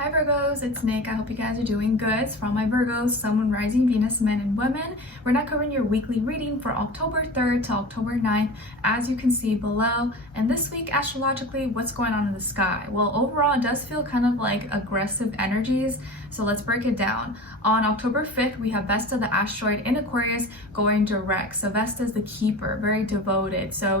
Hi Virgos, it's Nick. I hope you guys are doing good. It's for all my Virgos, Sun, Moon, Rising, Venus, men and women. We're now covering your weekly reading for October 3rd to October 9th, as you can see below. And this week, astrologically, what's going on in the sky? Well, overall, it does feel kind of like aggressive energies. So let's break it down. On October 5th, we have Vesta, the asteroid in Aquarius, going direct. So Vesta is the keeper, very devoted. So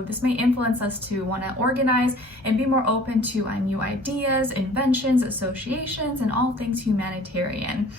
this may influence us to want to organize and be more open to new ideas, inventions, associations, and all things humanitarian.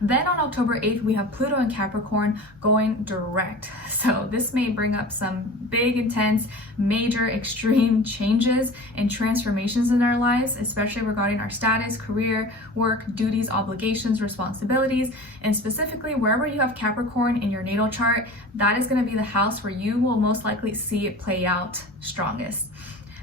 Then on October 8th, we have Pluto in Capricorn going direct. So this may bring up some big, intense, major, extreme changes and transformations in our lives, especially regarding our status, career, work, duties, obligations, responsibilities, and specifically wherever you have Capricorn in your natal chart, that is going to be the house where you will most likely see it play out strongest.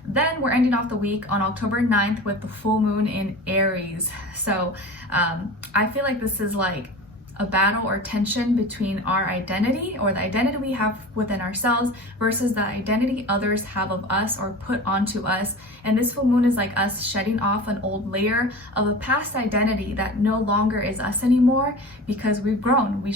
Then we're ending off the week on October 9th with the full moon in Aries. So I feel like this is like a battle or tension between our identity, or the identity we have within ourselves, versus the identity others have of us or put onto us. And this full moon is like us shedding off an old layer of a past identity that no longer is us anymore, because we've grown, we've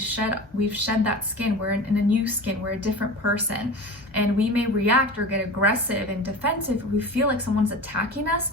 shed that skin, we're in a new skin, we're a different person. And we may react or get aggressive and defensive if we feel like someone's attacking us,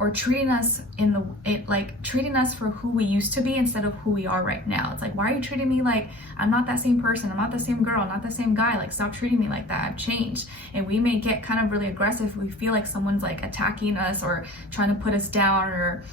or treating us treating us for who we used to be instead of who we are right now. It's like, why are you treating me like I'm not that same person? I'm not the same girl, I'm not the same guy. Like, stop treating me like that. I've changed. And we may get kind of really aggressive if we feel like someone's like attacking us or trying to put us down, or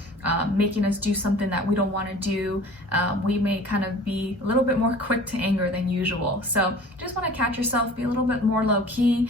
making us do something that we don't want to do. We may kind of be a little bit more quick to anger than usual. So just want to catch yourself, be a little bit more low key.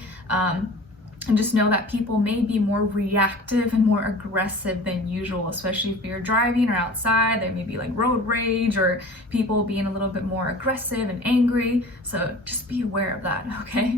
And just know that people may be more reactive and more aggressive than usual, especially if you're driving or outside. There may be like road rage or people being a little bit more aggressive and angry. So just be aware of that, okay?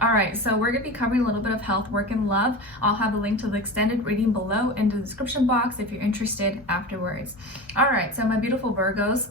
All right, so we're gonna be covering a little bit of health, work, and love. I'll have a link to the extended reading below in the description box if you're interested afterwards. All right, so my beautiful Virgos,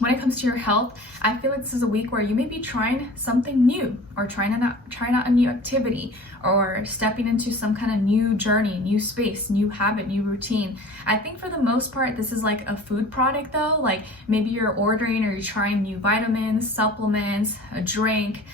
when it comes to your health, I feel like this is a week where you may be trying something new, or trying out a new activity, or stepping into some kind of new journey, new space, new habit, new routine. I think for the most part, this is like a food product though. Like maybe you're ordering or you're trying new vitamins, supplements, a drink,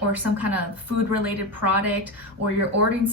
or some kind of food related product, or you're ordering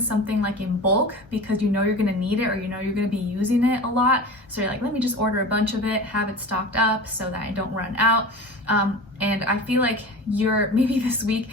something like in bulk because you know you're gonna need it, or you know you're gonna be using it a lot. So you're like, let me just order a bunch of it, have it stocked up so that I don't run out. And I feel like you're maybe this week,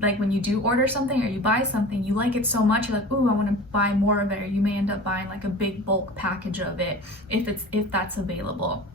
like when you do order something or you buy something, you like it so much, you're like, ooh, I want to buy more of it. Or you may end up buying like a big bulk package of it if that's available.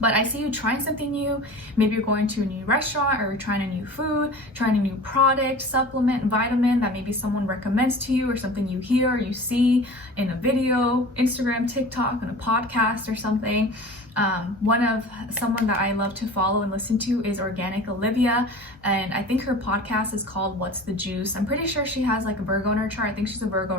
But I see you trying something new. Maybe you're going to a new restaurant, or you're trying a new food, trying a new product, supplement, vitamin that maybe someone recommends to you, or something you hear or you see in a video, Instagram, TikTok, on a podcast or something. Someone that I love to follow and listen to is Organic Olivia, and I think her podcast is called What's the Juice. I'm pretty sure she has like a Virgo in her chart. I think she's a Virgo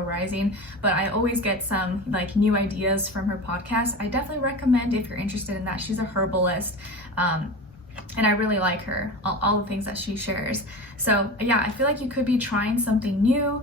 rising, but I always get some like new ideas from her podcast. I definitely recommend if you're interested in that. She's a herbalist, and I really like her, all the things that she shares. So yeah, I feel like you could be trying something new,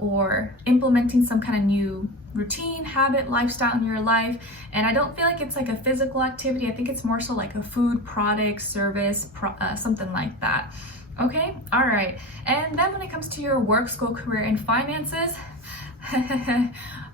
or implementing some kind of new routine, habit, lifestyle in your life. And I don't feel like it's like a physical activity. I think it's more so like a food, product, service, something like that. Okay, all right. And then when it comes to your work, school, career, and finances,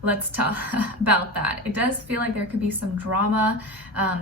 let's talk about that. It does feel like there could be some drama,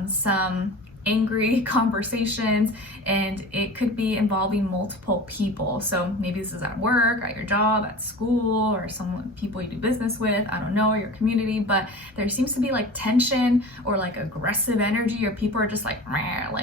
some angry conversations, and it could be involving multiple people. So maybe this is at work, at your job, at school, or people you do business with, I don't know, your community, but there seems to be like tension or like aggressive energy, or people are just like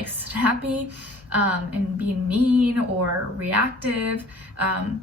snappy, and being mean or reactive.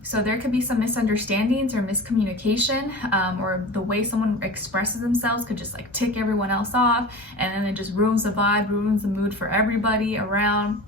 So there could be some misunderstandings or miscommunication, or the way someone expresses themselves could just like tick everyone else off, and then it just ruins the vibe, ruins the mood for everybody around.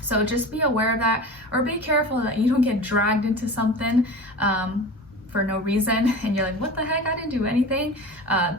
So just be aware of that, or be careful that you don't get dragged into something for no reason and you're like, what the heck, I didn't do anything.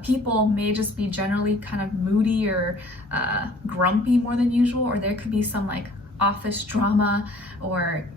People may just be generally kind of moody or grumpy more than usual, or there could be some like office drama, or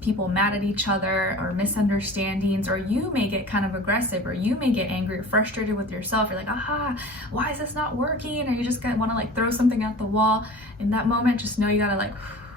people mad at each other, or misunderstandings, or you may get kind of aggressive, or you may get angry or frustrated with yourself. You're like, aha, why is this not working? Or you just want to like throw something at the wall. In that moment, just know you gotta like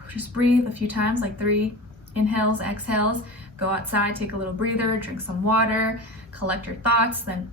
just breathe a few times, like 3 inhales, exhales, go outside, take a little breather, drink some water, collect your thoughts, then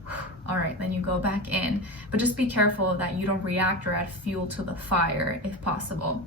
all right, then you go back in. But just be careful that you don't react or add fuel to the fire if possible.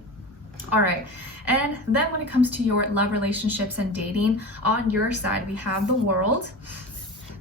All right, and then when it comes to your love, relationships, and dating, on your side we have the World,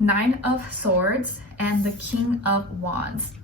9 of Swords, and the King of Wands.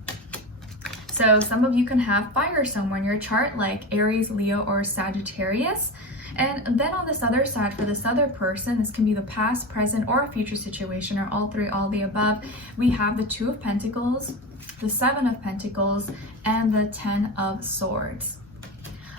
So some of you can have fire somewhere in your chart, like Aries, Leo, or Sagittarius. And then on this other side, for this other person, this can be the past, present, or a future situation, or all 3, all the above. We have the 2 of Pentacles, the 7 of Pentacles, and the 10 of Swords.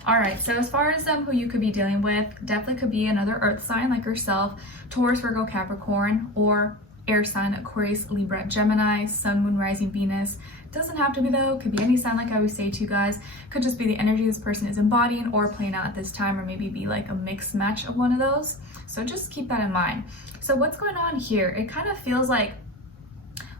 All right, so as far as who you could be dealing with, definitely could be another earth sign like yourself, Taurus, Virgo, Capricorn, or air sign, Aquarius, Libra, Gemini, Sun, Moon, Rising, Venus. Doesn't have to be though, could be any sign like I always say to you guys. Could just be the energy this person is embodying or playing out at this time, or maybe be like a mixed match of one of those. So just keep that in mind. So what's going on here? It kind of feels like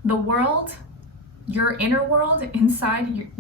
the world, your inner world inside,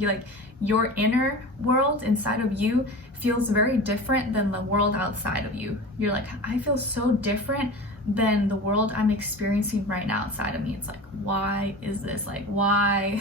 your inner world inside of you feels very different than the world outside of you. You're like, I feel so different than the world I'm experiencing right now outside of me. It's like, why is this? Like, why?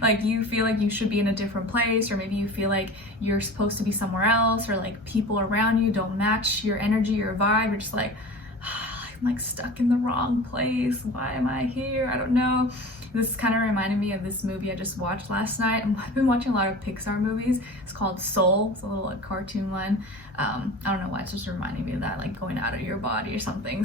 Like, you feel like you should be in a different place, or maybe you feel like you're supposed to be somewhere else, or like people around you don't match your energy, your vibe. You're just like, I'm like stuck in the wrong place. Why am I here? I don't know. This kind of reminded me of this movie I just watched last night. I've been watching a lot of Pixar movies. It's called Soul. It's a little like cartoon one. I don't know why, it's just reminding me of that, like going out of your body or something.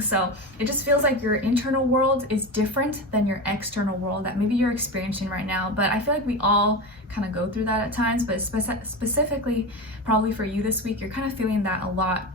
So it just feels like your internal world is different than your external world that maybe you're experiencing right now. But I feel like we all kind of go through that at times, but specifically probably for you this week, you're kind of feeling that a lot.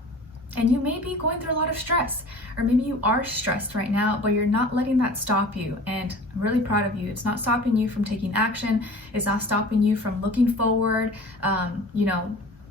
And you may be going through a lot of stress, or maybe you are stressed right now, but you're not letting that stop you. And I'm really proud of you. It's not stopping you from taking action. It's not stopping you from looking forward.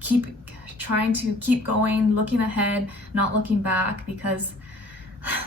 Keep trying to keep going, looking ahead, not looking back, because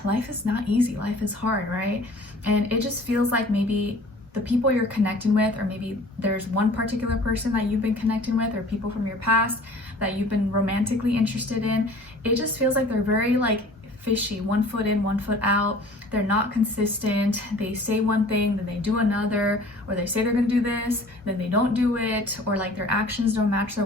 life is not easy. Life is hard, right? And it just feels like maybe the people you're connecting with, or maybe there's one particular person that you've been connecting with, or people from your past that you've been romantically interested in, it just feels like they're very like fishy, 1 foot in, 1 foot out. They're not consistent. They say one thing, then they do another, or they say they're gonna do this, then they don't do it, or like their actions don't match their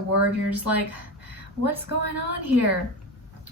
word. You're just like, what's going on here?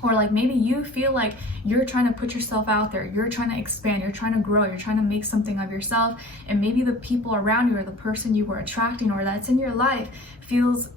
Or like maybe you feel like you're trying to put yourself out there, you're trying to expand, you're trying to grow, you're trying to make something of yourself, and maybe the people around you, or the person you were attracting, or that's in your life,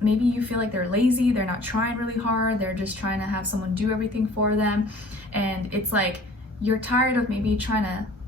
maybe you feel like they're lazy, they're not trying really hard, they're just trying to have someone do everything for them. And it's like you're tired of maybe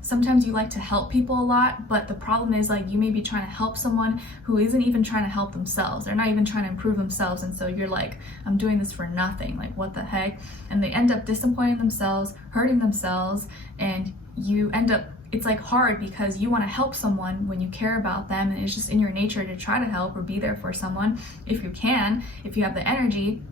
sometimes you like to help people a lot, but the problem is like you may be trying to help someone who isn't even trying to help themselves. They're not even trying to improve themselves. And so you're like, I'm doing this for nothing. Like, what the heck? And they end up disappointing themselves, hurting themselves, and you end up, it's like hard because you want to help someone when you care about them, and it's just in your nature to try to help or be there for someone if you can, if you have the energy.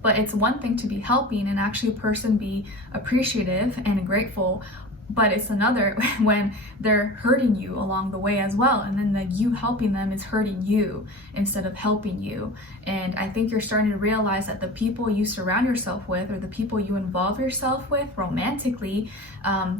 But it's one thing to be helping and actually a person be appreciative and grateful, but it's another when they're hurting you along the way as well, and then you helping them is hurting you instead of helping you. And I think you're starting to realize that the people you surround yourself with, or the people you involve yourself with romantically,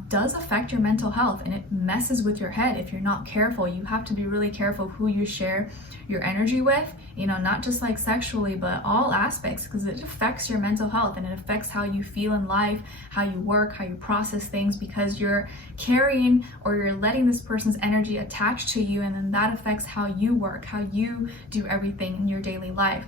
does affect your mental health, and it messes with your head if you're not careful. You have to be really careful who you share your energy with, not just like sexually, but all aspects, because it affects your mental health, and it affects how you feel in life, how you work, how you process things, because you're carrying, or you're letting this person's energy attach to you, and then that affects how you work, how you do everything in your daily life.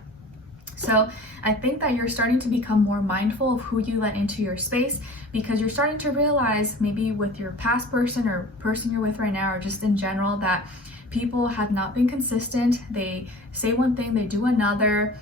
So I think that you're starting to become more mindful of who you let into your space, because you're starting to realize, maybe with your past person or person you're with right now, or just in general, that people have not been consistent. They say one thing, they do another.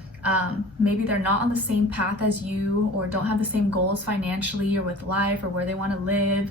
Maybe they're not on the same path as you, or don't have the same goals financially or with life, or where they want to live,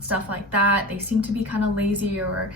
stuff like that. They seem to be kind of lazy, or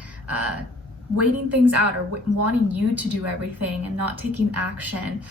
waiting things out, or wanting you to do everything and not taking action.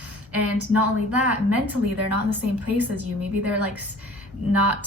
And not only that, mentally, they're not in the same place as you. Maybe they're like not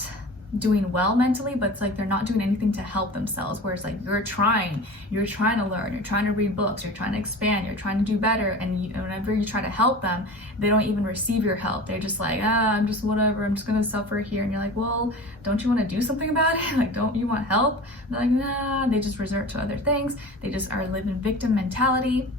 doing well mentally, but it's like they're not doing anything to help themselves, whereas like you're trying to learn, you're trying to read books, you're trying to expand, you're trying to do better, and whenever you try to help them, they don't even receive your help. They're just like, I'm just whatever, I'm just gonna suffer here. And you're like, well, don't you want to do something about it? Like, don't you want help? And they're like, nah. They just resort to other things. They just are living victim mentality.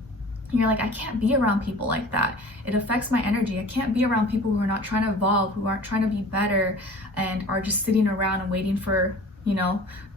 And you're like, I can't be around people like that. It affects my energy. I can't be around people who are not trying to evolve, who aren't trying to be better, and are just sitting around and waiting for,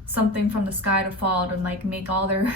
something from the sky to fall to like make all their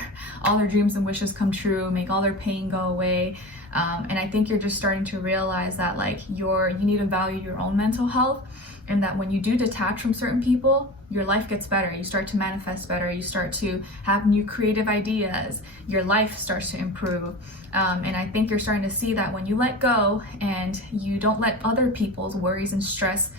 dreams and wishes come true, make all their pain go away. And I think you're just starting to realize that like you need to value your own mental health, and that when you do detach from certain people, your life gets better. You start to manifest better. You start to have new creative ideas. Your life starts to improve. And I think you're starting to see that when you let go and you don't let other people's worries and stress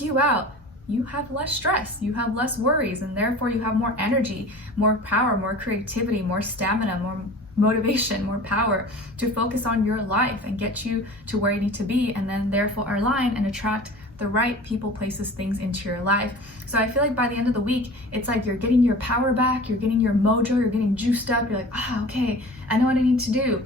you out, you have less stress, you have less worries, and therefore you have more energy, more power, more creativity, more stamina, more motivation, more power to focus on your life and get you to where you need to be, and then therefore align and attract the right people, places, things into your life. So I feel like by the end of the week, it's like you're getting your power back, you're getting your mojo, you're getting juiced up, you're like, okay, I know what I need to do.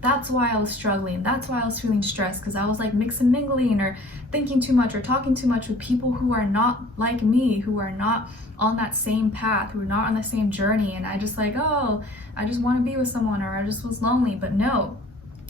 That's why I was struggling. That's why I was feeling stressed, because I was like mingling or thinking too much or talking too much with people who are not like me, who are not on that same path, who are not on the same journey. And I just like, I just want to be with someone, or I just was lonely. But no,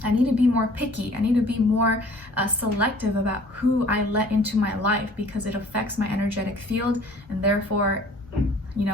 I need to be more picky. I need to be more selective about who I let into my life, because it affects my energetic field, and therefore,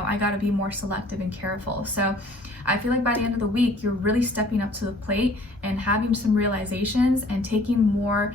I got to be more selective and careful. So I feel like by the end of the week, you're really stepping up to the plate and having some realizations and taking more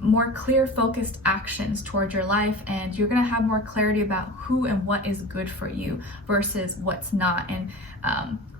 more clear focused actions towards your life, and you're going to have more clarity about who and what is good for you versus what's not. And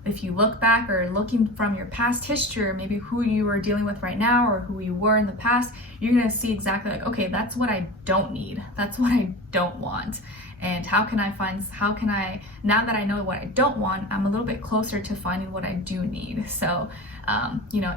if you look back or looking from your past history, or maybe who you are dealing with right now or who you were in the past, you're going to see exactly like, okay, that's what I don't need, that's what I don't want. And how can I, now that I know what I don't want, I'm a little bit closer to finding what I do need. So,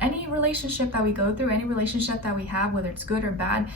any relationship that we go through, any relationship that we have, whether it's good or bad,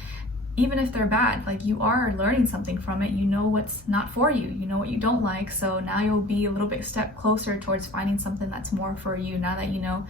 even if they're bad, like you are learning something from it. You know what's not for you, you know what you don't like. So now you'll be a little bit step closer towards finding something that's more for you. Now that you know,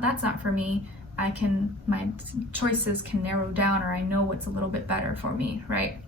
that's not for me, my choices can narrow down, or I know what's a little bit better for me, right?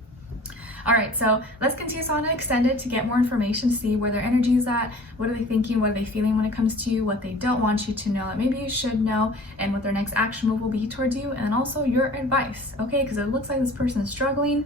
All right, so let's continue on and extend it to get more information, see where their energy is at, what are they thinking, what are they feeling when it comes to you, what they don't want you to know that maybe you should know, and what their next action move will be towards you, and also your advice, okay? Because it looks like this person is struggling,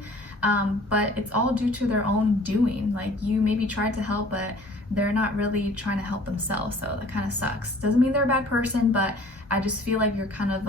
but it's all due to their own doing. Like, you maybe tried to help, but they're not really trying to help themselves, so that kind of sucks. Doesn't mean they're a bad person, but I just feel like you're kind of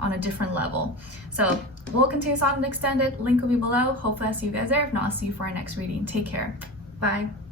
on a different level. So we'll continue on and extend it. Link will be below. Hopefully I'll see you guys there. If not, I'll see you for our next reading. Take care. Bye.